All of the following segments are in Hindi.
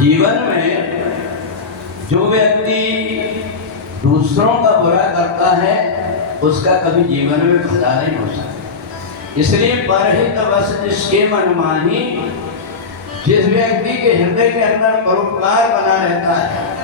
जीवन में जो व्यक्ति दूसरों का बुरा करता है उसका कभी जीवन में भला नहीं हो सकता। इसलिए परहित बस जिसके मन मानी, जिस व्यक्ति के हृदय के अंदर परोपकार बना रहता है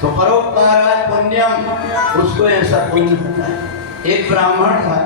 तो परोपकार पुण्यम, उसको ऐसा पुण्य होता है। एक ब्राह्मण था,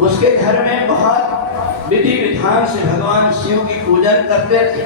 उसके घर में बहुत विधि विधान से भगवान शिव की पूजन करते थे,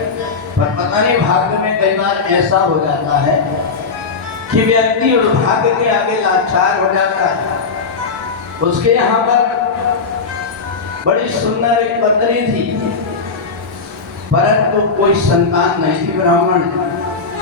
पर पता नहीं भाग्य में कई बार ऐसा हो जाता है कि व्यक्ति उस भाग्य के आगे लाचार हो जाता है। उसके यहाँ पर बड़ी सुंदर एक पत्नी थी, परंतु कोई संतान नहीं थी।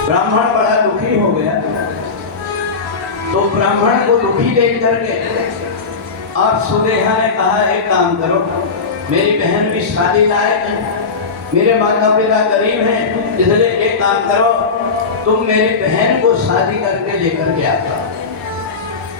ब्राह्मण बड़ा दुखी हो गया। तो ब्राह्मण को दुखी देख करके और सुदेहा ने कहा, एक काम करो, मेरी बहन भी शादी लायक है, मेरे माता पिता गरीब हैं, इसलिए एक काम करो, तुम मेरी बहन को शादी करके लेकर के आता।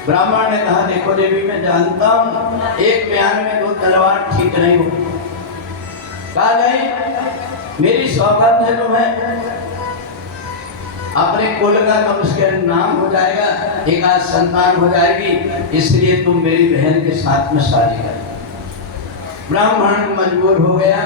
ब्राह्मण ने कहा, देखो देवी, मैं जानता हूँ एक बयान में दो तलवार ठीक नहीं हो। कहा नहीं, मेरी सौगंध है तुम्हें, अपने कुल का कम से कम नाम हो जाएगा, एक आध संतान हो जाएगी, इसलिए तुम मेरी बहन के साथ में शादी कर। ब्राह्मण मजबूर हो गया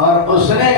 और उसने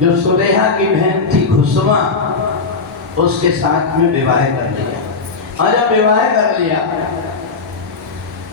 जो सुदेहा की बहन थी खुसमा, उसके साथ में विवाह कर लिया। और जब विवाह कर लिया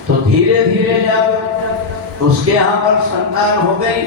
तो धीरे धीरे जब उसके यहाँ पर संतान हो गई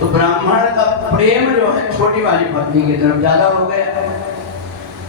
तो ब्राह्मण का प्रेम जो है छोटी वाली पत्नी की तरफ ज्यादा हो गया।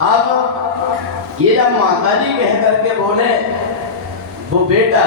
अब ये जब माताजी कह करके बोले वो बेटा,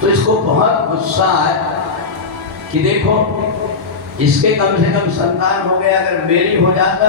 तो इसको बहुत गुस्सा है कि देखो इसके कम से कम संतान हो गया, अगर मेरी हो जाता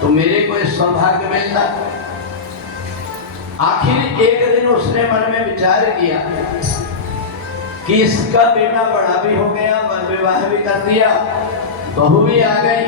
तो मेरे को इस सौभाग्य मिलता। आखिर एक दिन उसने मन में विचार किया कि इसका बेटा बड़ा भी हो गया, विवाह भी कर दिया, बहू भी आ गई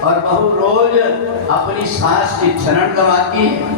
और बहू रोज अपनी सास की क्षरण गवाती है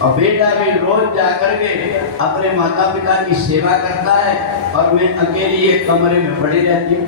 और बेटा भी रोज जाकर के अपने माता पिता की सेवा करता है और मैं अकेली एक कमरे में पड़ी रहती हूँ।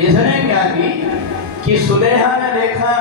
इसने क्या की कि सुदेहा ने देखा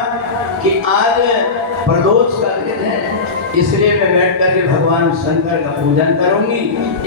कि आज प्रदोष का दिन है, इसलिए मैं बैठ करके भगवान शंकर का पूजन करूंगी।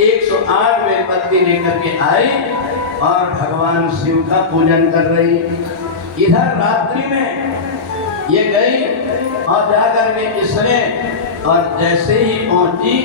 108 बेलपत्ती लेकर के आई और भगवान शिव का पूजन कर रही। इधर रात्रि में ये गई और जाकर के इसने, और जैसे ही पहुंची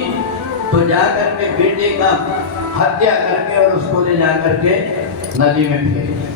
तो जाकर के बेटे का हत्या करके और उसको ले जाकर के नदी में फेंक।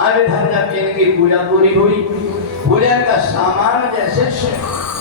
अब इधर जब इनकी पूजा पूरी हुई, पूजा का सामान जैसे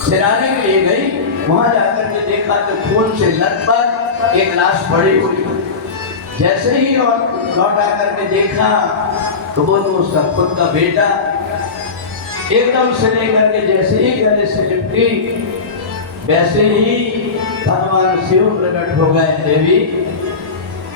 सिराने के लिए गई, वहां जाकर के देखा तो खून से लथपथ एक लाश पड़ी हुई। जैसे ही लौट आकर के देखा तो वो तो उसका खुद का बेटा एकदम से लेकर के जैसे ही गले से लिपटी, वैसे ही भगवान शिव प्रकट हो गए। देवी,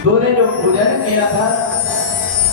तूने जो पूजन किया था,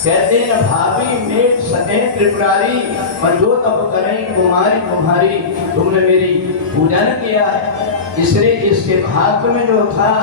कहते न भाभी मेघ सके त्रिपुरारी, और जो तब करें कुमारी तुम्हारी, तुमने मेरी पूजन किया है, इसलिए इसके भाग्य में जो था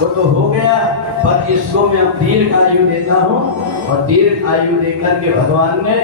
वो तो हो गया, पर इसको मैं अब दीर्घ आयु देता हूँ। और दीर्घ आयु देकर के भगवान ने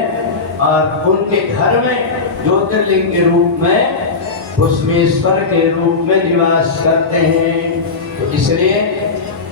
और उनके घर में ज्योतिर्लिंग के रूप में भस्मेश्वर के रूप में निवास करते हैं। तो इसलिए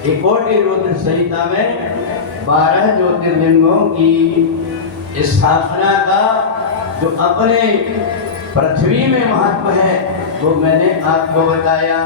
एकोटी रुद्र संहिता में 12 ज्योतिर्लिंगों की स्थापना का जो अपने पृथ्वी में महत्व है वो मैंने आपको बताया।